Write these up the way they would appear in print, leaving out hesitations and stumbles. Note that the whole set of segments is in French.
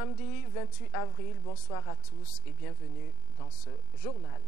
Samedi 28 avril, bonsoir à tous et bienvenue dans ce journal.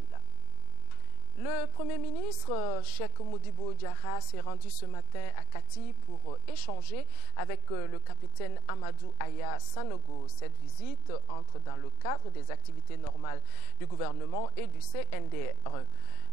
Le Premier ministre, Cheikh Modibo Diarra, s'est rendu ce matin à Kati pour échanger avec le capitaine Amadou Aya Sanogo. Cette visite entre dans le cadre des activités normales du gouvernement et du CNDRE.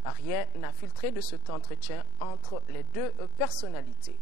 Rien n'a filtré de cet entretien entre les deux personnalités.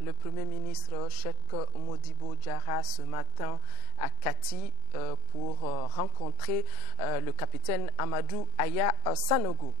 Le Premier ministre Cheikh Modibo Diarra ce matin à Kati pour rencontrer le capitaine Amadou Aya Sanogo.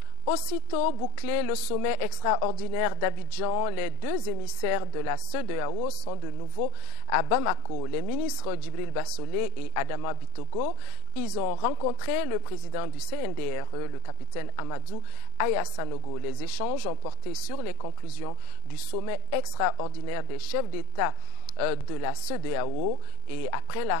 Aussitôt bouclé le sommet extraordinaire d'Abidjan, les deux émissaires de la CEDEAO sont de nouveau à Bamako. Les ministres Djibril Bassolé et Adama Bitogo, ils ont rencontré le président du CNDRE, le capitaine Amadou Aya Sanogo. Les échanges ont porté sur les conclusions du sommet extraordinaire des chefs d'État de la CEDEAO, et après la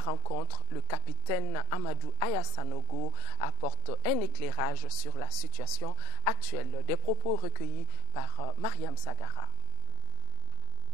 rencontre, le capitaine Amadou Aya Sanogo apporte un éclairage sur la situation actuelle. Des propos recueillis par Mariam Sagara.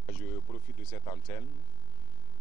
Je profite de cette antenne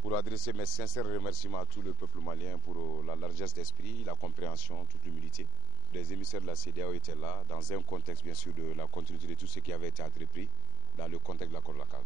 pour adresser mes sincères remerciements à tout le peuple malien pour la largesse d'esprit, la compréhension, toute l'humilité. Les émissaires de la CEDEAO étaient là dans un contexte bien sûr de la continuité de tout ce qui avait été entrepris dans le contexte de l'accord de la CAF.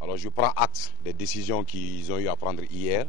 Alors je prends acte des décisions qu'ils ont eu à prendre hier,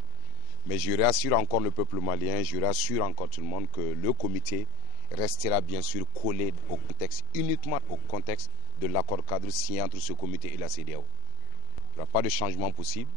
mais je rassure encore le peuple malien, je rassure encore tout le monde que le comité restera bien sûr collé au contexte, uniquement au contexte de l'accord cadre signé entre ce comité et la CEDEAO. Il n'y aura pas de changement possible,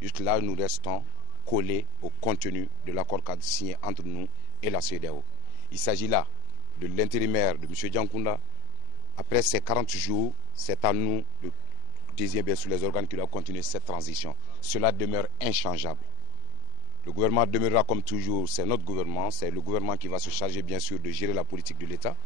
juste là nous restons collés au contenu de l'accord cadre signé entre nous et la CEDEAO. Il s'agit là de l'intérimaire de M. Diankounda. Après ces 40 jours, c'est à nous de désigner bien sûr les organes qui doivent continuer cette transition. Cela demeure inchangeable. Le gouvernement demeurera comme toujours, c'est notre gouvernement, c'est le gouvernement qui va se charger bien sûr de gérer la politique de l'État.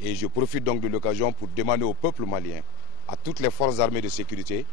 Et je profite donc de l'occasion pour demander au peuple malien, à toutes les forces armées de sécurité,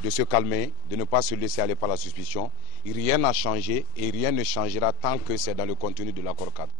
de se calmer, de ne pas se laisser aller par la suspicion. Rien n'a changé et rien ne changera tant que c'est dans le contenu de l'accord cadre.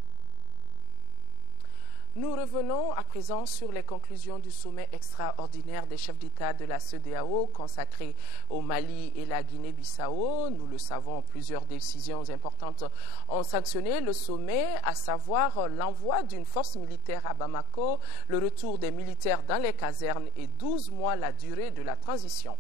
Nous revenons à présent sur les conclusions du sommet extraordinaire des chefs d'État de la CEDEAO consacré au Mali et la Guinée-Bissau. Nous le savons, plusieurs décisions importantes ont sanctionné le sommet, à savoir l'envoi d'une force militaire à Bamako, le retour des militaires dans les casernes et 12 mois la durée de la transition.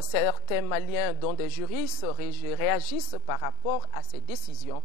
Certains Maliens, dont des juristes, réagissent par rapport à ces décisions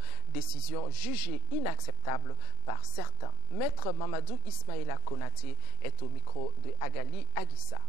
jugées inacceptables par certains. Maître Mamadou Ismaïla Konaté est au micro de Agali Aguissa.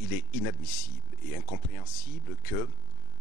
Il est inadmissible et incompréhensible que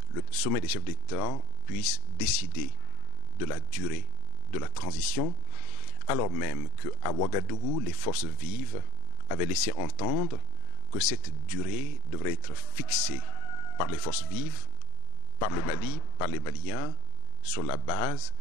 le sommet des chefs d'État puisse décider de la durée de la transition, alors même qu'à Ouagadougou, les forces vives avaient laissé entendre que cette durée devrait être fixée par les forces vives, par le Mali, par les Maliens, sur la base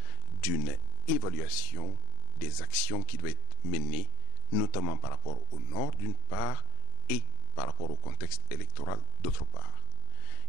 d'une évaluation des actions qui doivent être menées, notamment par rapport au nord d'une part et par rapport au contexte électoral d'autre part.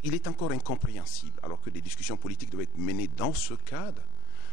Il est encore incompréhensible, alors que des discussions politiques doivent être menées dans ce cadre,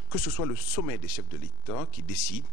que ce soit le sommet des chefs de l'État qui décide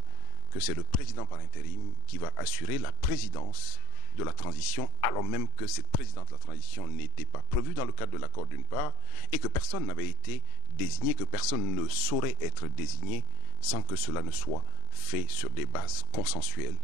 que c'est le président par intérim qui va assurer la présidence de la transition, alors même que cette présidence de la transition n'était pas prévue dans le cadre de l'accord d'une part, et que personne n'avait été désigné, que personne ne saurait être désigné sans que cela ne soit fait sur des bases consensuelles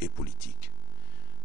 et politiques.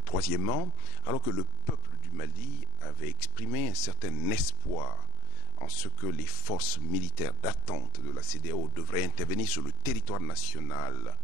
Troisièmement, alors que le peuple du Mali avait exprimé un certain espoir en ce que les forces militaires d'attente de la CEDEAO devraient intervenir sur le territoire national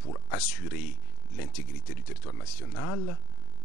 pour assurer l'intégrité du territoire national,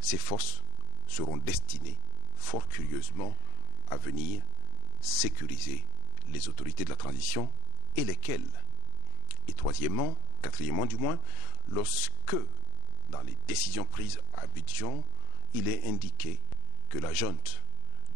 ces forces seront destinées, fort curieusement, à venir sécuriser les autorités de la transition et lesquelles. Et troisièmement, quatrièmement du moins, lorsque, dans les décisions prises à Abidjan, il est indiqué que la junte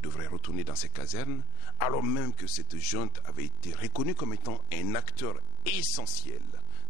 devrait retourner dans ses casernes, alors même que cette junte avait été reconnue comme étant un acteur essentiel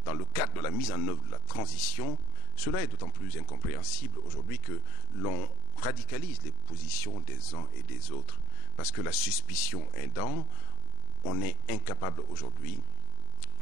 dans le cadre de la mise en œuvre de la transition. Cela est d'autant plus incompréhensible aujourd'hui que l'on radicalise les positions des uns et des autres, parce que la suspicion aidant, on est incapable aujourd'hui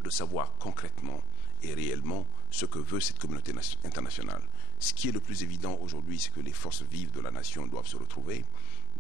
de savoir concrètement et réellement ce que veut cette communauté internationale. Ce qui est le plus évident aujourd'hui, c'est que les forces vives de la nation doivent se retrouver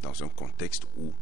dans un contexte où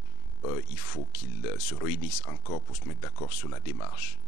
il faut qu'ils se réunissent encore pour se mettre d'accord sur la démarche.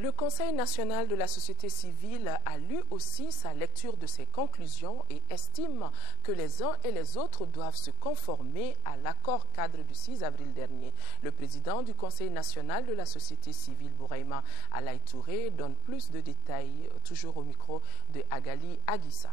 Le Conseil national de la société civile a lu aussi sa lecture de ses conclusions et estime que les uns et les autres doivent se conformer à l'accord cadre du 6 avril dernier. Le président du Conseil national de la société civile, Bouraïma Alaï Touré, donne plus de détails, toujours au micro de Agali Aguissa.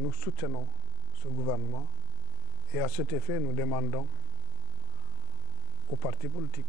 Nous soutenons ce gouvernement et à cet effet, nous demandons aux partis politiques,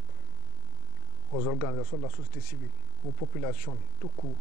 aux organisations de la société civile, aux populations tout court,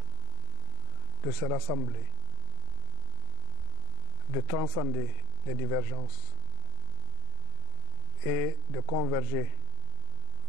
de se rassembler, de transcender les divergences et de converger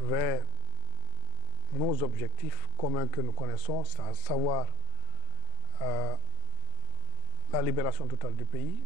vers nos objectifs communs que nous connaissons, c'est à savoir la libération totale du pays,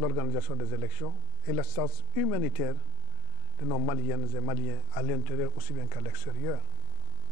l'organisation des élections et l'assistance humanitaire de nos Maliennes et Maliens à l'intérieur aussi bien qu'à l'extérieur.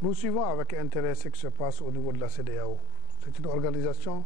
Nous suivons avec intérêt ce qui se passe au niveau de la CEDEAO. C'est une organisation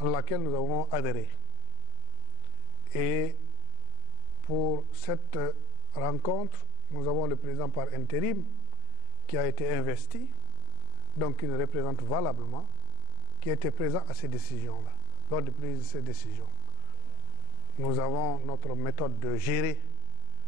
à laquelle nous avons adhéré. Et pour cette rencontre, nous avons le président par intérim qui a été investi, donc qui nous représente valablement, qui a été présent à ces décisions-là, lors de prise de ces décisions. Nous avons notre méthode de gérer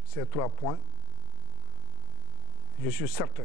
ces 3 points. Je suis certain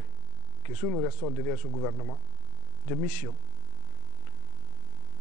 que si nous restons derrière ce gouvernement de mission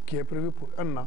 qui est prévu pour 1 an,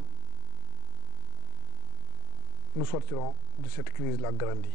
nous sortirons de cette crise-là grandie.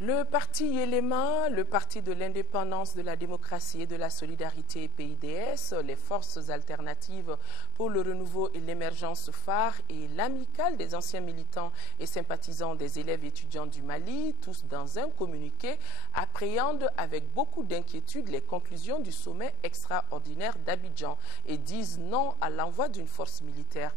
Le parti Yélema, le parti de l'indépendance, de la démocratie et de la solidarité PIDS, les forces alternatives pour le renouveau et l'émergence phare et l'amicale des anciens militants et sympathisants des élèves étudiants du Mali, tous dans un communiqué, appréhendent avec beaucoup d'inquiétude les conclusions du sommet extraordinaire d'Abidjan et disent non à l'envoi d'une force militaire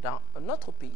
dans notre pays.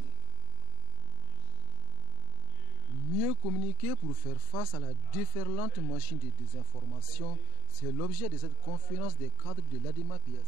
Mieux communiquer pour faire face à la déferlante machine de désinformation, c'est l'objet de cette conférence des cadres de l'ADEMA-PIACJ.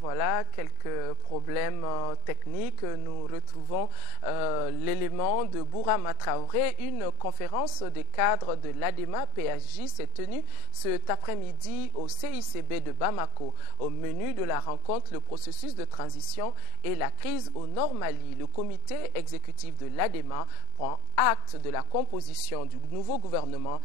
Voilà quelques problèmes techniques. Nous retrouvons l'élément de Bourama Traoré. Une conférence des cadres de l'ADEMA-PIACJ s'est tenue cet après-midi au CICB de Bamako. Au menu de la rencontre, le processus de transition et la crise au Nord Mali. Le comité exécutif de l'ADEMA prend acte de la composition du nouveau gouvernement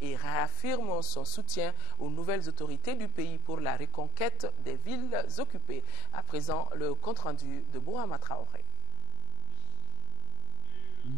et réaffirme son soutien aux nouvelles autorités du pays pour la reconquête des villes occupées. À présent, le compte-rendu de Bourama Traoré.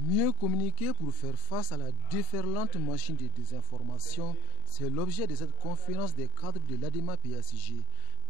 Mieux communiquer pour faire face à la déferlante machine de désinformation, c'est l'objet de cette conférence des cadres de l'ADEMA-PIACJ.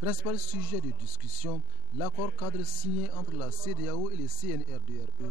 Principal sujet de discussion, l'accord cadre signé entre la CEDEAO et le CNRDRE.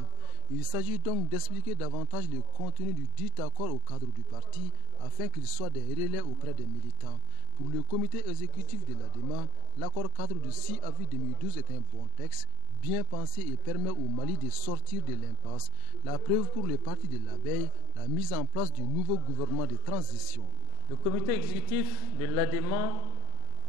Il s'agit donc d'expliquer davantage le contenu du dit accord au cadre du parti afin qu'il soit des relais auprès des militants. Pour le comité exécutif de l'ADEMA, l'accord cadre du 6 avril 2012 est un bon texte, bien pensé et permet au Mali de sortir de l'impasse. La preuve pour les partis de l'abeille, la mise en place du nouveau gouvernement de transition. Le comité exécutif de l'ADEMA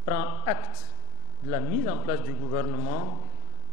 prend acte de la mise en place du gouvernement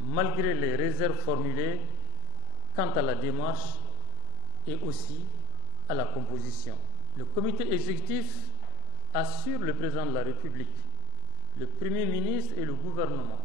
malgré les réserves formulées quant à la démarche et aussi à la composition. Le comité exécutif assure le président de la République, le Premier ministre et le gouvernement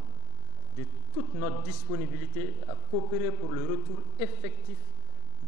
de toute notre disponibilité à coopérer pour le retour effectif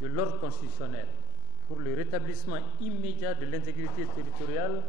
de l'ordre constitutionnel, pour le rétablissement immédiat de l'intégrité territoriale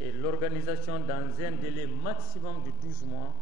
et l'organisation dans un délai maximum de 12 mois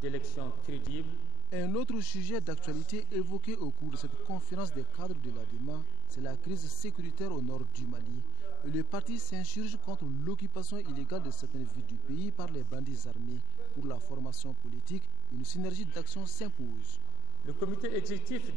d'élections crédibles. Un autre sujet d'actualité évoqué au cours de cette conférence des cadres de l'ADEMA, c'est la crise sécuritaire au nord du Mali. Le parti s'insurge contre l'occupation illégale de certaines villes du pays par les bandits armés. Pour la formation politique, une synergie d'action s'impose. Le comité exécutif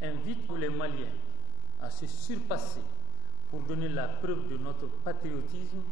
invite les Maliens à se surpasser pour donner la preuve de notre patriotisme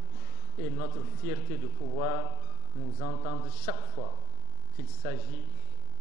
et notre fierté de pouvoir nous entendre chaque fois qu'il s'agit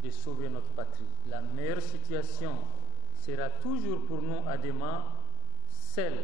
de sauver notre patrie. La meilleure situation sera toujours pour nous, Adema, celle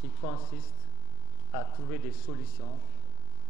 qui consiste à trouver des solutions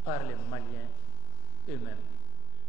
par les Maliens eux-mêmes.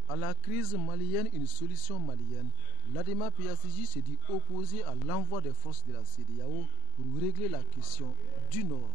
À la crise malienne, une solution malienne, l'ADEMA PACJ s'est dit opposé à l'envoi des forces de la CEDEAO pour régler la question du Nord.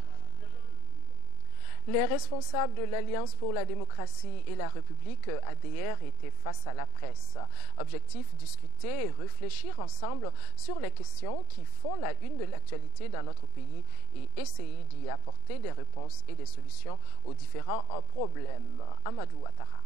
Les responsables de l'Alliance pour la démocratie et la République, ADR, étaient face à la presse. Objectif, discuter et réfléchir ensemble sur les questions qui font la une de l'actualité dans notre pays et essayer d'y apporter des réponses et des solutions aux différents problèmes. Amadou Ouattara.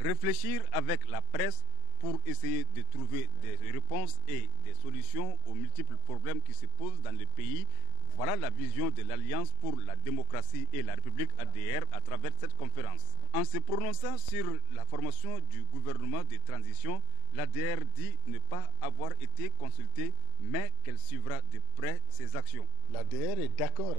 Réfléchir avec la presse pour essayer de trouver des réponses et des solutions aux multiples problèmes qui se posent dans le pays. Voilà la vision de l'Alliance pour la démocratie et la République ADR à travers cette conférence. En se prononçant sur la formation du gouvernement de transition, l'ADR dit ne pas avoir été consultée, mais qu'elle suivra de près ses actions. L'ADR est d'accord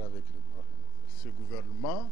avec le gouvernement. Ce gouvernement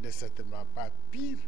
n'est certainement pas pire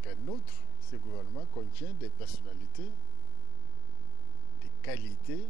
qu'un autre. Ce gouvernement contient des personnalités, des qualités,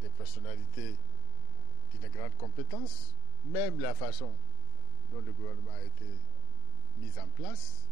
des personnalités d'une grande compétence. Même la façon dont le gouvernement a été mis en place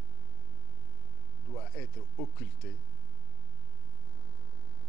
doit être occultée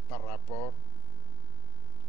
par rapport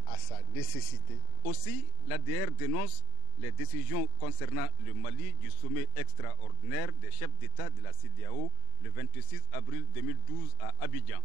à sa nécessité. Aussi, l'ADR dénonce les décisions concernant le Mali du sommet extraordinaire des chefs d'État de la CEDEAO le 26 avril 2012 à Abidjan.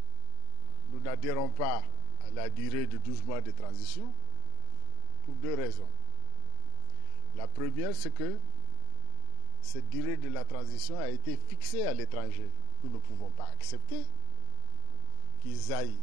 Nous n'adhérons pas à la durée de 12 mois de transition pour deux raisons. La première, c'est que cette durée de la transition a été fixée à l'étranger. Nous ne pouvons pas accepter qu'ils aillent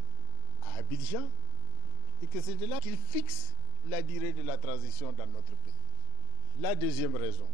à Abidjan et que c'est de là qu'ils fixent la durée de la transition dans notre pays. La deuxième raison,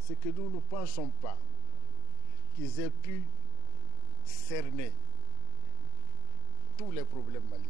c'est que nous ne pensons pas qu'ils aient pu cerner tous les problèmes maliens,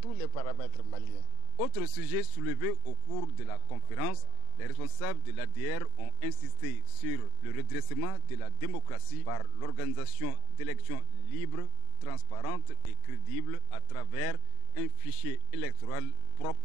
tous les paramètres maliens. Autre sujet soulevé au cours de la conférence, les responsables de l'ADR ont insisté sur le redressement de la démocratie par l'organisation d'élections libres, transparentes et crédibles à travers un fichier électoral propre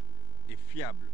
et fiable.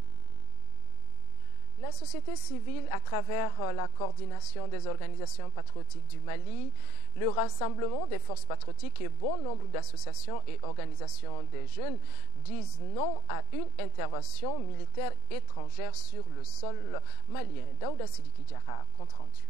La société civile, à travers la coordination des organisations patriotiques du Mali, le rassemblement des forces patriotiques et bon nombre d'associations et organisations des jeunes disent non à une intervention militaire étrangère sur le sol malien. Daouda Sidiki Diarra, compte rendu.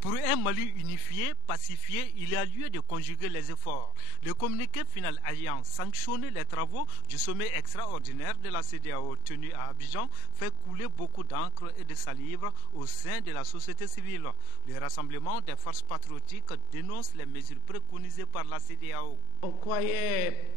Pour un Mali unifié, pacifié, il y a lieu de conjuguer les efforts. Le communiqué final ayant sanctionné les travaux du sommet extraordinaire de la CEDEAO tenu à Abidjan fait couler beaucoup d'encre et de salive au sein de la société civile. Le rassemblement des forces patriotiques dénonce les mesures préconisées par la CEDEAO. On croyait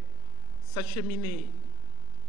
s'acheminer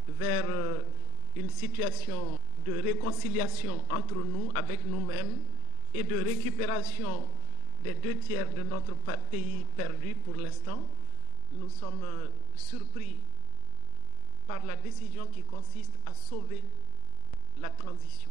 vers une situation de réconciliation entre nous, avec nous-mêmes, et de récupération des 2/3 de notre pays perdu pour l'instant. Nous sommes surpris par la décision qui consiste à sauver la transition.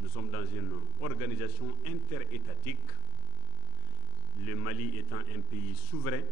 Nous sommes dans une organisation interétatique, le Mali étant un pays souverain.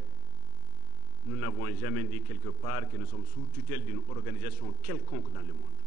Nous n'avons jamais dit quelque part que nous sommes sous tutelle d'une organisation quelconque dans le monde.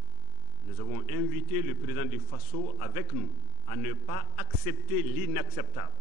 Nous avons invité le président du Faso avec nous à ne pas accepter l'inacceptable.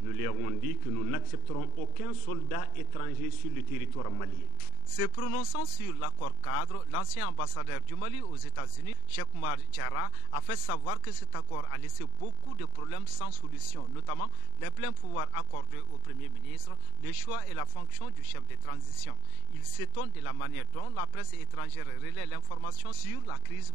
Nous lui avons dit que nous n'accepterons aucun soldat étranger sur le territoire malien. Se prononçant sur l'accord cadre, l'ancien ambassadeur du Mali aux États-Unis, Cheikh Oumar Diarra, a fait savoir que cet accord a laissé beaucoup de problèmes sans solution, notamment les pleins pouvoirs accordés au Premier ministre, le choix et la fonction du chef de transition. Il s'étonne de la manière dont la presse étrangère relaie l'information sur la crise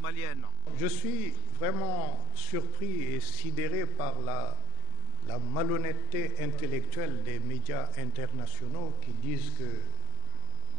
malienne. Je suis vraiment surpris et sidéré par la malhonnêteté intellectuelle des médias internationaux qui disent que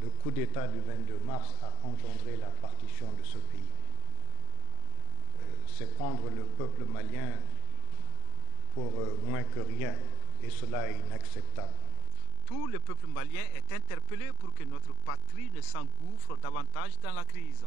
le coup d'État du 22 mars a engendré la partition de ce pays. C'est prendre le peuple malien pour moins que rien, et cela est inacceptable. Tout le peuple malien est interpellé pour que notre patrie ne s'engouffre davantage dans la crise.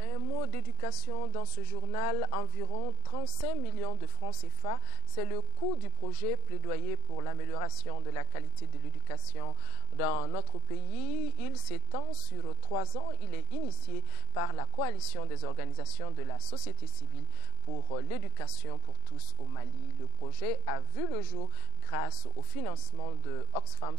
Un mot d'éducation dans ce journal, environ 35 millions de francs CFA. C'est le coût du projet plaidoyer pour l'amélioration de la qualité de l'éducation dans notre pays. Il s'étend sur 3 ans. Il est initié par la coalition des organisations de la société civile pour l'éducation pour tous au Mali. Le projet a vu le jour grâce au financement de Oxfam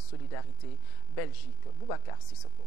Solidarité Belgique. Boubacar Sissoko.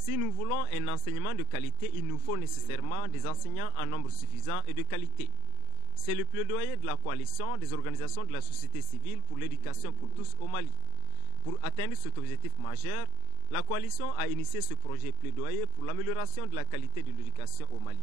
Si nous voulons un enseignement de qualité, il nous faut nécessairement des enseignants en nombre suffisant et de qualité. C'est le plaidoyer de la coalition des organisations de la société civile pour l'éducation pour tous au Mali. Pour atteindre cet objectif majeur, la coalition a initié ce projet plaidoyer pour l'amélioration de la qualité de l'éducation au Mali.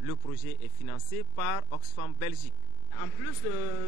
Le projet est financé par Oxfam Belgique. En plus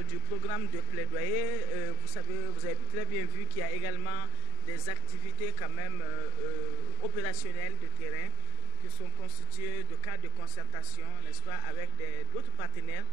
du programme de plaidoyer, vous avez très bien vu qu'il y a également des activités quand même opérationnelles de terrain qui sont constituées de cadres de concertation, n'est-ce pas, avec d'autres partenaires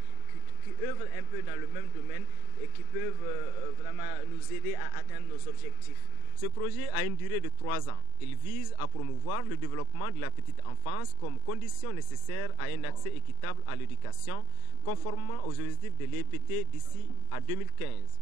qui œuvrent un peu dans le même domaine et qui peuvent vraiment nous aider à atteindre nos objectifs. Ce projet a une durée de 3 ans. Il vise à promouvoir le développement de la petite enfance comme condition nécessaire à un accès équitable à l'éducation, conformément aux objectifs de l'EPT d'ici à 2015.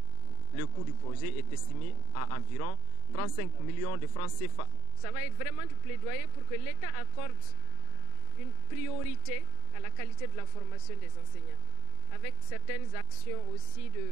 Le coût du projet est estimé à environ 35 millions de francs CFA. Ça va être vraiment du plaidoyer pour que l'État accorde une priorité à la qualité de la formation des enseignants, avec certaines actions aussi de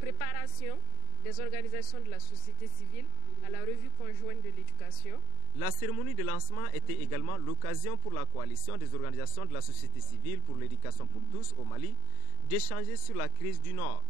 préparation des organisations de la société civile à la revue conjointe de l'éducation. La cérémonie de lancement était également l'occasion pour la coalition des organisations de la société civile pour l'éducation pour tous au Mali d'échanger sur la crise du Nord.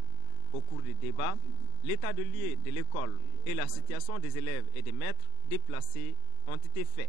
Au cours des débats, l'état de lieu de l'école et la situation des élèves et des maîtres déplacés ont été faits.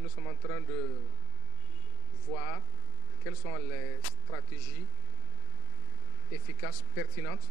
Nous sommes en train de voir quelles sont les stratégies efficaces, pertinentes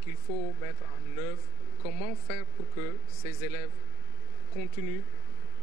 qu'il faut mettre en œuvre. Comment faire pour que ces élèves continuent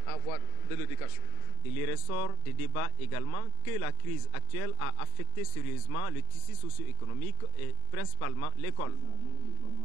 à avoir de l'éducation. Il ressort des débats également que la crise actuelle a affecté sérieusement le tissu socio-économique et principalement l'école.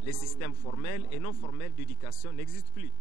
Les systèmes formels et non formels d'éducation n'existent plus.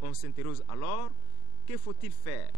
On s'interroge alors, que faut-il faire?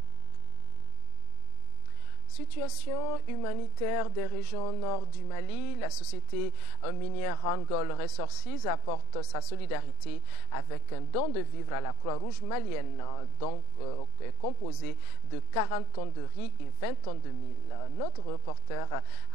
Situation humanitaire des régions nord du Mali, la société minière Randgold Resources apporte sa solidarité avec un don de vivres à la Croix-Rouge malienne, donc composé de 40 tonnes de riz et 20 tonnes de mil. Notre reporter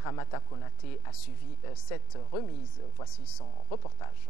Ramata Konaté a suivi cette remise. Voici son reportage.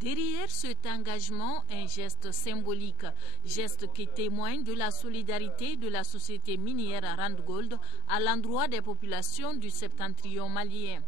Derrière cet engagement, un geste symbolique, geste qui témoigne de la solidarité de la société minière Randgold à l'endroit des populations du septentrion malien.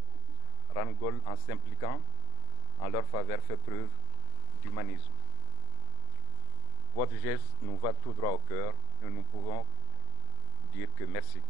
Randgold, en s'impliquant en leur faveur, fait preuve d'humanisme. Votre geste nous va tout droit au cœur et nous pouvons dire que merci.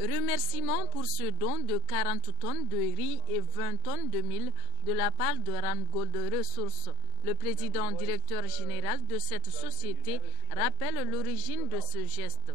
Remerciements pour ce don de 40 tonnes de riz et 20 tonnes de mil de la part de Randgold Resources. Le président directeur général de cette société rappelle l'origine de ce geste.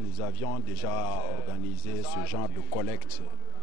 Nous avions déjà organisé ce genre de collecte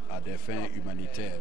à des fins humanitaires.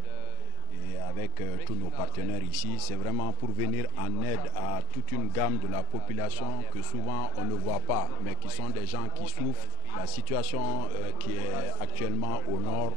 Et avec tous nos partenaires ici, c'est vraiment pour venir en aide à toute une gamme de la population que souvent on ne voit pas, mais qui sont des gens qui souffrent. La situation qui est actuellement au nord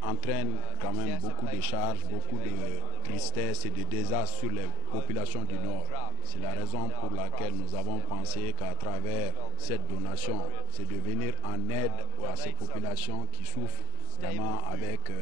entraîne quand même beaucoup de charges, beaucoup de tristesse et de désastres sur les populations du nord. C'est la raison pour laquelle nous avons pensé qu'à travers cette donation, c'est de venir en aide à ces populations qui souffrent vraiment avec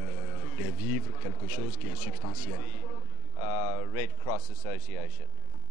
des vivres, quelque chose qui est substantiel.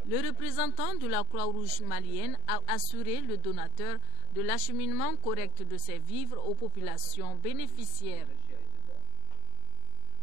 Le représentant de la Croix-Rouge malienne a assuré le donateur de l'acheminement correct de ces vivres aux populations bénéficiaires.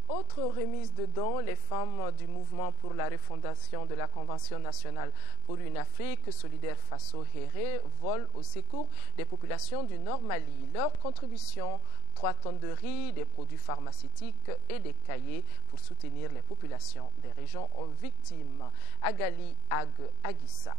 Autre remise de dons, les femmes du mouvement pour la refondation de la Convention nationale pour une Afrique solidaire Faso Héré volent au secours des populations du Nord Mali. Leur contribution, 3 tonnes de riz, des produits pharmaceutiques et des cahiers pour soutenir les populations des régions victimes. Agali Ag Aguissa.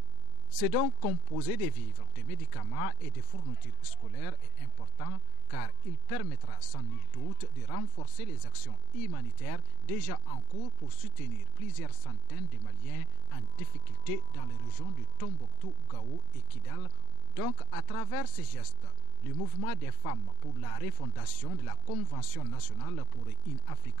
C'est donc composer des vivres, des médicaments et des fournitures scolaires est important car il permettra sans nul doute de renforcer les actions humanitaires déjà en cours pour soutenir plusieurs centaines de Maliens en difficulté dans les régions de Tombouctou, Gao et Kidal. Donc, à travers ces gestes, le mouvement des femmes pour la refondation de la Convention nationale pour une Afrique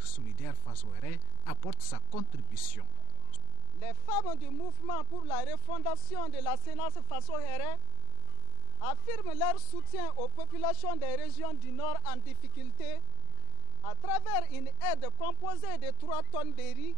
solidaire face au RE apporte sa contribution. Les femmes du mouvement pour la refondation de la CNAS face au RE affirment leur soutien aux populations des régions du Nord en difficulté à travers une aide composée de 3 tonnes de riz,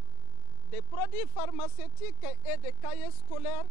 des produits pharmaceutiques et des cahiers scolaires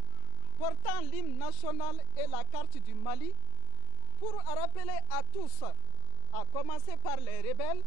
portant l'hymne national et la carte du Mali pour rappeler à tous, à commencer par les rebelles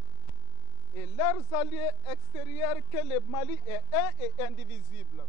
et leurs alliés extérieurs, que le Mali est un et indivisible.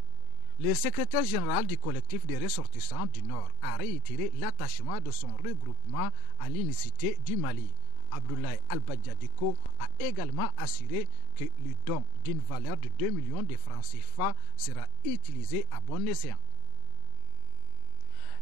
Le secrétaire général du collectif des ressortissants du Nord a réitéré l'attachement de son regroupement à l'unicité du Mali. Abdoulaye Albadjadiko a également assuré que le don d'une valeur de 2 millions de francs CFA sera utilisé à bon escient.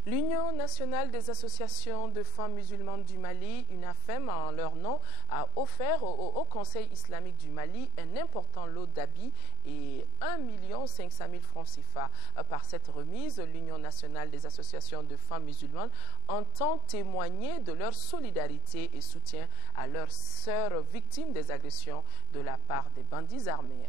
L'Union nationale des associations de femmes musulmanes du Mali, UNAFEM en leur nom, a offert au Haut Conseil islamique du Mali un important lot d'habits et 1 500 000 francs CFA. Par cette remise, l'Union nationale des associations de femmes musulmanes entend témoigner de leur solidarité et soutien à leurs sœurs victimes des agressions de la part des bandits armés.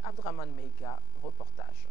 Abdraman Meiga, reportage.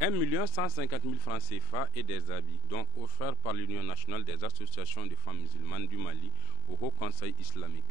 1 150 000 francs CFA et des habits, donc offerts par l'Union nationale des associations de femmes musulmanes du Mali au Haut Conseil islamique.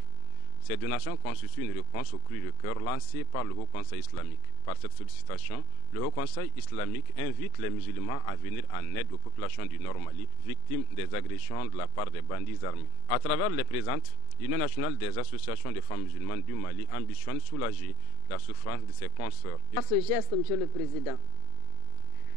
Ces donations constituent une réponse au cri de cœur lancé par le Haut Conseil islamique. Par cette sollicitation, le Haut Conseil islamique invite les musulmans à venir en aide aux populations du Nord Mali victimes des agressions de la part des bandits armés. À travers les présentes, l'Union nationale des associations de femmes musulmanes du Mali ambitionne soulager la souffrance de ses consoeurs. Par ce geste, Monsieur le Président,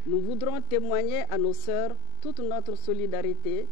nous voudrons témoigner à nos sœurs toute notre solidarité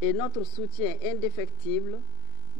et notre soutien indéfectible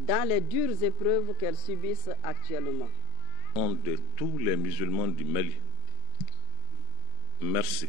dans les dures épreuves qu'elles subissent actuellement. Au nom de tous les musulmans du Mali, merci.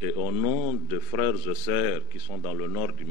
Et au nom des frères et sœurs qui sont dans le nord du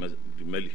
Mali,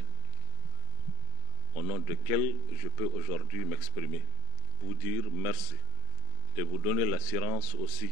au nom desquels je peux aujourd'hui m'exprimer, vous dire merci et vous donner l'assurance aussi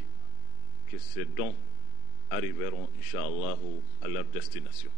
que ces dons arriveront, Inch'Allah, à leur destination.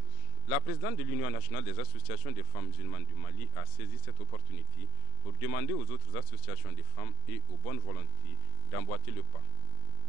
La présidente de l'Union nationale des associations des femmes musulmanes du Mali a saisi cette opportunité pour demander aux autres associations de femmes et aux bonnes volontés d'emboîter le pas.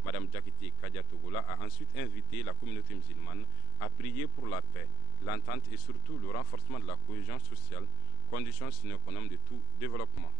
Madame Diakité Kadia Togola a ensuite invité la communauté musulmane à prier pour la paix, l'entente et surtout le renforcement de la cohésion sociale, condition sine qua non de tout développement.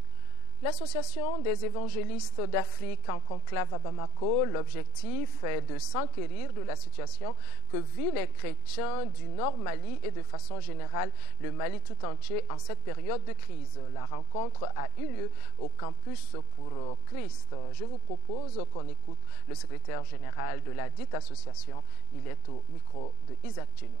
L'Association des évangélistes d'Afrique en conclave à Bamako, l'objectif est de s'enquérir de la situation que vivent les chrétiens du Nord Mali et de façon générale le Mali tout entier en cette période de crise. La rencontre a eu lieu au campus pour Christ. Je vous propose qu'on écoute le secrétaire général de la dite association. Il est au micro de Isaac Tcheno.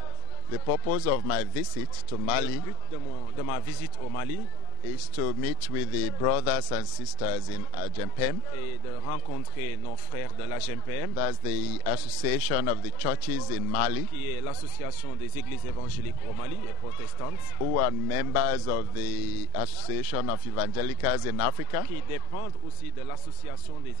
The purpose of my visit to Mali Le but de ma visite au Mali is to meet with the brothers and sisters in Ajempem. et de rencontrer nos frères de la GMPM, That's the Association of the Churches in Mali, qui est l'association des églises évangéliques au Mali et protestantes, who are members of the Association of Evangelicals in Africa, qui dépendent aussi de l'association des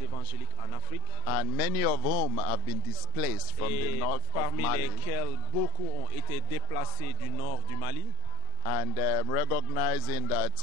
évangéliques en Afrique, and many of whom have been displaced from the et north of parmi Mali, lesquels beaucoup ont été déplacés du nord du Mali. and recognizing that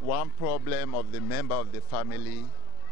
one problem of the member of the family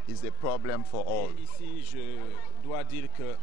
is a problem for all. Et ici, je dois dire que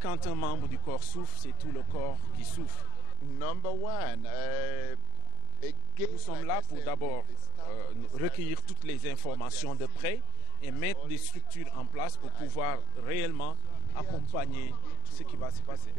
quand un membre du corps souffre, c'est tout le corps qui souffre. Number one, Nous sommes là pour d'abord recueillir toutes les informations de près et mettre des structures en place pour pouvoir réellement accompagner ce qui va se passer.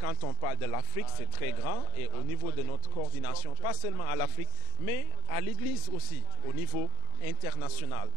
Quand on parle de l'Afrique, c'est très grand et au niveau de notre coordination, pas seulement à l'Afrique, mais à l'Église aussi, au niveau international.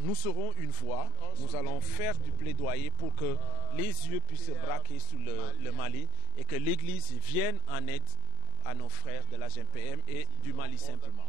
Nous serons une voix, nous allons faire du plaidoyer pour que les yeux puissent se braquer sur le Mali et que l'Église vienne en aide à nos frères de la GMPM et du Mali simplement.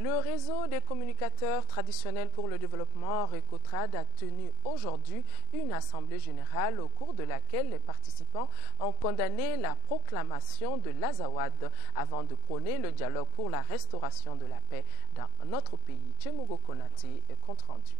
Le réseau des communicateurs traditionnels pour le développement, Recotrad, a tenu aujourd'hui une assemblée générale au cours de laquelle les participants ont condamné la proclamation de l'Azawad avant de prôner le dialogue pour la restauration de la paix dans notre pays. Tchemogo Konate est compte rendu.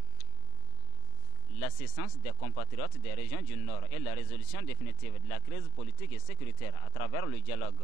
L'assistance des compatriotes des régions du Nord et la résolution définitive de la crise politique et sécuritaire à travers le dialogue.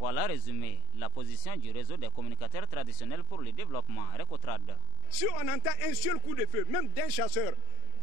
Voilà résumé la position du réseau des communicateurs traditionnels pour le développement, Recotrad. Si on entend un seul coup de feu, même d'un chasseur,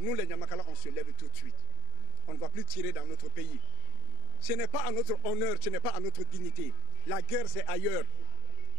nous les Nyamakala, on se lève tout de suite. On ne va plus tirer dans notre pays. Ce n'est pas à notre honneur, ce n'est pas à notre dignité. La guerre, c'est ailleurs.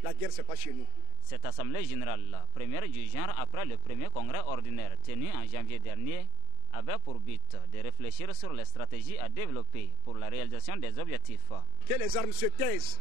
La guerre, ce n'est pas chez nous. Cette assemblée générale, la première du genre après le premier congrès ordinaire tenu en janvier dernier, avait pour but de réfléchir sur les stratégies à développer pour la réalisation des objectifs. Que les armes se taisent.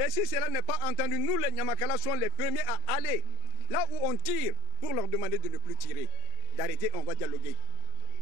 Et si cela n'est pas entendu, nous les Nyamakala sommes les premiers à aller là où on tire pour leur demander de ne plus tirer. D'arrêter, on va dialoguer.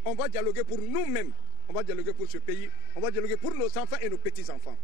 On va dialoguer pour nous-mêmes. On va dialoguer pour ce pays. On va dialoguer pour nos enfants et nos petits-enfants.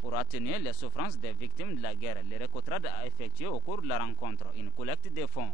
Pour atténuer les souffrances des victimes de la guerre, le Recotrad a effectué au cours de la rencontre une collecte de fonds.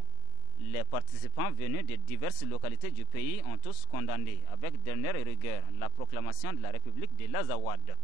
Les participants venus de diverses localités du pays ont tous condamné avec dernière rigueur la proclamation de la République de l'Azawad.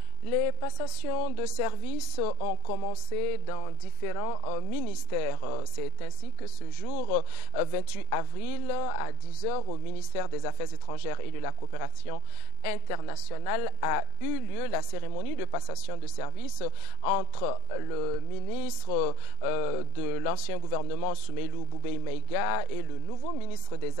Les passations de services ont commencé dans différents ministères. C'est ainsi que ce jour, 28 avril, à 10 h, au ministère des Affaires étrangères et de la coopération internationale, a eu lieu la cérémonie de passation de services entre le ministre de l'ancien gouvernement Soumeilou Boubei Maïga et le nouveau ministre des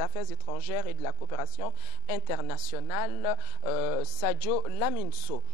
Affaires étrangères et de la coopération internationale, Sadio Laminso.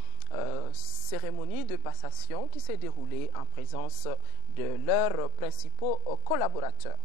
Cérémonie de passation qui s'est déroulée en présence de leurs principaux collaborateurs.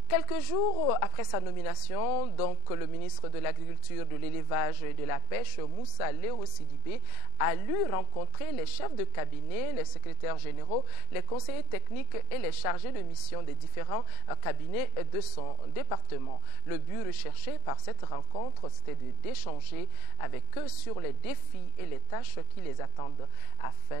Quelques jours après sa nomination, donc, le ministre de l'Agriculture, de l'Élevage et de la Pêche, Moussa Léo Sidibé, a lui rencontré les chefs de cabinet, les secrétaires généraux, les conseillers techniques et les chargés de mission des différents cabinets de son département. Le but recherché par cette rencontre, c'était d'échanger avec eux sur les défis et les tâches qui les attendent afin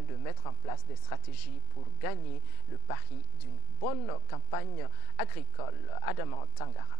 de mettre en place des stratégies pour gagner le pari d'une bonne campagne agricole. Adama Tangara.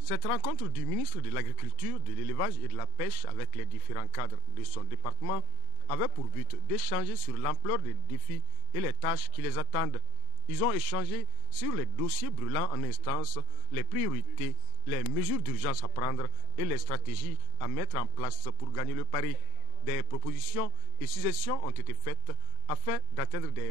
Cette rencontre du ministre de l'Agriculture, de l'Élevage et de la Pêche avec les différents cadres de son département avait pour but d'échanger sur l'ampleur des défis et les tâches qui les attendent. Ils ont échangé sur les dossiers brûlants en instance, les priorités, les mesures d'urgence à prendre et les stratégies à mettre en place pour gagner le pari. Des propositions et suggestions ont été faites afin d'atteindre des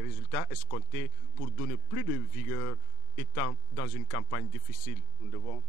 résultats escomptés pour donner plus de vigueur étant dans une campagne difficile. Nous devons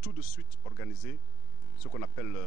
tout de suite organiser ce qu'on appelle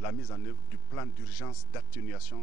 la mise en œuvre du plan d'urgence d'atténuation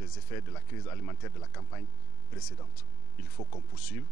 des effets de la crise alimentaire de la campagne précédente. Il faut qu'on poursuive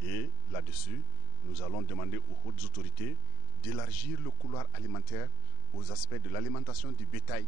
et là-dessus, nous allons demander aux hautes autorités d'élargir le couloir alimentaire aux aspects de l'alimentation du bétail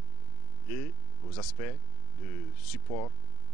et aux aspects de support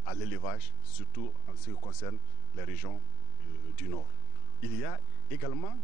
à l'élevage, surtout en ce qui concerne les régions du Nord. Il y a également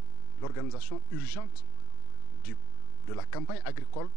l'organisation urgente de la campagne agricole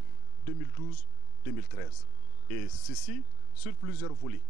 2012-2013. Et ceci sur plusieurs volets.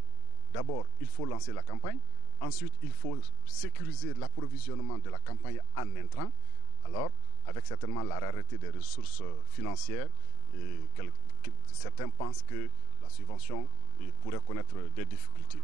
D'abord, il faut lancer la campagne. Ensuite, il faut sécuriser l'approvisionnement de la campagne en intrants. Alors, avec certainement la rareté des ressources financières, certains pensent que la subvention pourrait connaître des difficultés.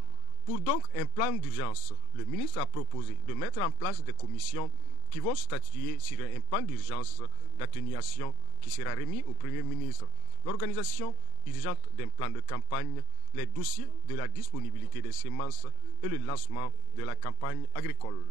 Pour donc un plan d'urgence, le ministre a proposé de mettre en place des commissions qui vont statuer sur un plan d'urgence d'atténuation qui sera remis au Premier ministre. L'organisation urgente d'un plan de campagne, les dossiers de la disponibilité des semences et le lancement de la campagne agricole.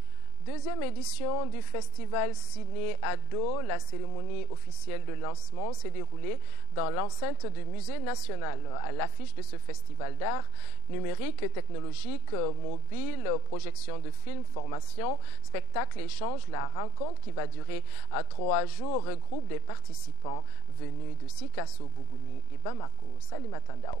Deuxième édition du festival Ciné Ado, la cérémonie officielle de lancement s'est déroulée dans l'enceinte du Musée national. À l'affiche de ce festival d'art numérique, technologique, mobile, projection de films, formation, spectacle, échange, la rencontre qui va durer 3 jours regroupe des participants venus de Sikasso, Bougouni et Bamako. Salimatandao.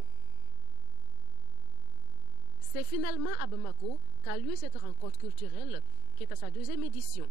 C'est finalement à Bamako qu'a lieu cette rencontre culturelle qui est à sa deuxième édition.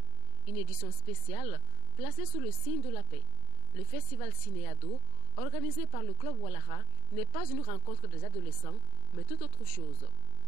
Une édition spéciale placée sous le signe de la paix. Le festival Ciné Ado organisé par le club Walara, n'est pas une rencontre des adolescents, mais tout autre chose.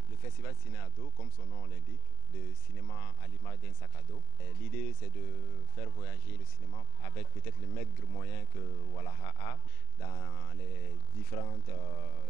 Le festival Ciné-Ado, comme son nom l'indique, de cinéma à l'image d'un sac à dos. L'idée, c'est de faire voyager le cinéma avec peut-être les maigres moyens que Walara a dans les différentes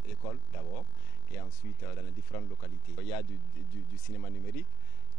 écoles d'abord et ensuite dans les différentes localités. Il y a du cinéma numérique,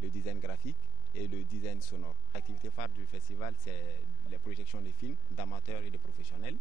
le design graphique et le design sonore. L'activité phare du festival, c'est les projections de films d'amateurs et de professionnels.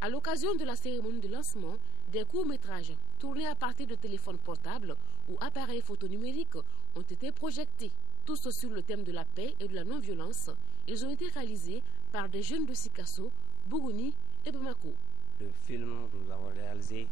À l'occasion de la cérémonie de lancement, des courts-métrages tournés à partir de téléphones portables ou appareils photonumériques ont été projetés. Tous sur le thème de la paix et de la non-violence, ils ont été réalisés par des jeunes de Sikasso, Bougouni et Bamako. Le film que nous avons réalisé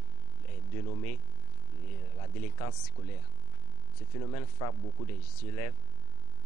est dénommé la délinquance scolaire. Ce phénomène frappe beaucoup des élèves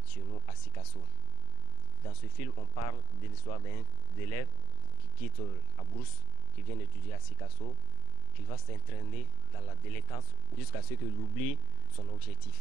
chez nous à Sikasso. Dans ce film, on parle de l'histoire d'un élève qui quitte la brousse, qui vient d'étudier à Sikasso, qui va s'entraîner dans la délinquance jusqu'à ce qu'il oublie son objectif.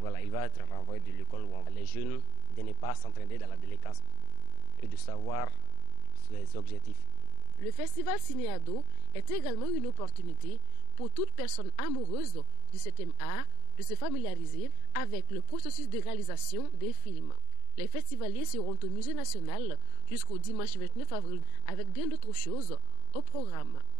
Voilà, il va être renvoyé de l'école où les jeunes de ne pas s'entraîner dans la délinquance et de savoir ses objectifs. Le festival Ciné-Ado est également une opportunité pour toute personne amoureuse du 7e art de se familiariser avec le processus de réalisation des films. Les festivaliers seront au Musée national jusqu'au dimanche 29 avril avec bien d'autres choses au programme.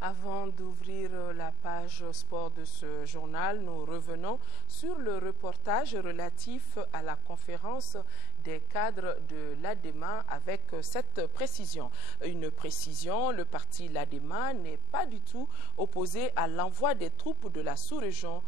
Avant d'ouvrir la page sport de ce journal, nous revenons sur le reportage relatif à la conférence des cadres de l'ADEMA avec cette précision. Une précision, le parti l'ADEMA n'est pas du tout opposé à l'envoi des troupes de la sous-région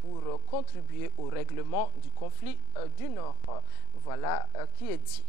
pour contribuer au règlement du conflit du Nord. Voilà qui est dit.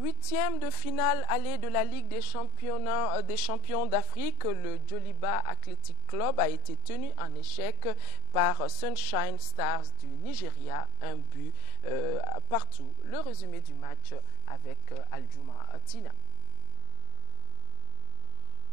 8e de finale allée de la Ligue des champions d'Afrique, le Djoliba Athletic Club a été tenu en échec par Sunshine Stars du Nigeria, un but partout. Le résumé du match avec Aljuma Tina.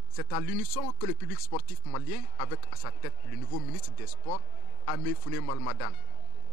C'est à l'unisson que le public sportif malien, avec à sa tête le nouveau ministre des Sports, Amé Founé Malmadan,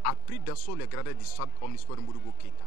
a pris d'assaut les gradins du stade Omnisport Modibo Keïta.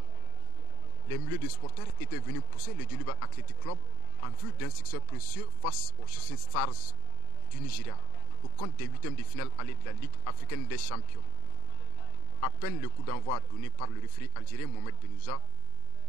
Les milliers de supporters étaient venus pousser le Djoliba Athletic Club en vue d'un succès précieux face aux Shooting Stars du Nigeria, au compte des 8e de finale allée de la Ligue africaine des champions. À peine le coup d'envoi donné par le référé algérien Mohamed Benouza,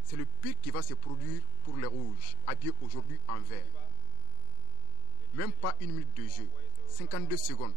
c'est le pire qui va se produire pour les Rouges, habillés aujourd'hui en vert. Même pas une minute de jeu, 52 secondes,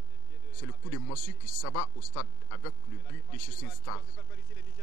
c'est le coup de massue qui s'abat au stade avec le but des Shooting Stars.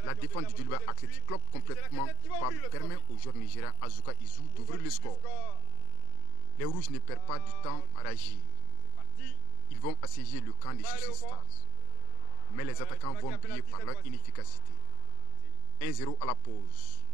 La défense du Djoliba Athletic Club complètement coupable permet au joueur nigérien Azuka Izou d'ouvrir le score. Les Rouges ne perdent pas du temps à réagir. Ils vont assiéger le camp des Shooting Stars. Mais les attaquants vont briller par leur inefficacité. 1-0 à la pause.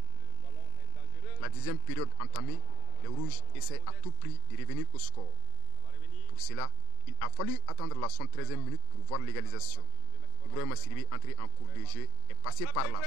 La deuxième période entamée, les Rouges essaient à tout prix de revenir au score. Pour cela, il a fallu attendre la 73e minute pour voir l'égalisation. Ibrahima Siribi, entré en cours de jeu, est passé par là.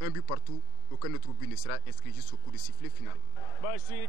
Un but partout, aucun autre but ne sera inscrit jusqu'au coup de sifflet final. Je suis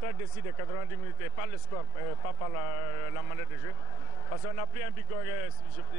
très déçu des 90 minutes et pas le score, pas par la manière de jeu. Parce qu'on a pris un but,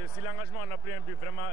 si l'engagement on a pris un but, vraiment,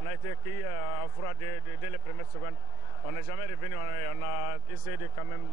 on a été accueilli à froid dès les premières secondes. On n'est jamais revenu, on a essayé de quand même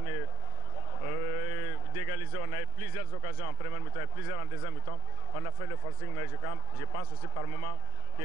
d'égaliser. On a eu plusieurs occasions en première mi-temps et plusieurs en deuxième mi-temps. On a fait le forcing, mais je pense aussi par moment que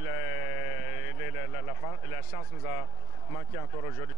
la chance nous a manqué encore aujourd'hui.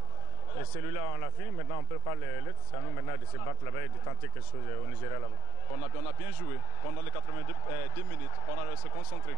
Et celui-là, on l'a fini. Maintenant, on prépare les luttes. C'est à nous maintenant de se battre là-bas et de tenter quelque chose au Nigeria là-bas. On a bien joué. Pendant les 82 minutes, on a se concentré.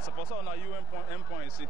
C'est pour ça qu'on a eu un point ici.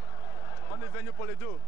On est venu pour les deux.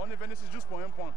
On est venu ici juste pour un point.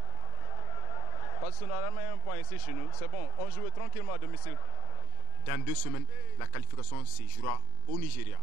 Parce qu'on a un point ici chez nous. C'est bon, on jouait tranquillement à domicile. Dans 2 semaines, la qualification se jouera au Nigeria.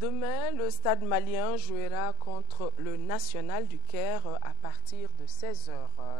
Demain, le Stade malien jouera contre le National du Caire à partir de 16h.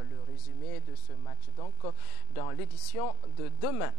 Le résumé de ce match donc dans l'édition de demain.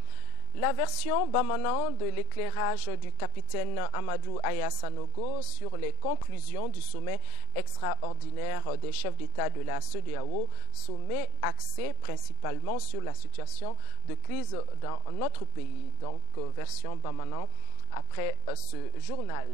La version Bamanan de l'éclairage du capitaine Amadou Aya Sanogo sur les conclusions du sommet extraordinaire des chefs d'État de la CEDEAO, sommet axé principalement sur la situation de crise dans notre pays. Donc, version Bamanan après ce journal.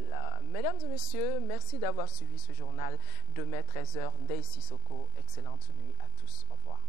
Mesdames et messieurs, merci d'avoir suivi ce journal. Demain, 13h, Ndeye Sissoko. Excellente nuit à tous. Au revoir.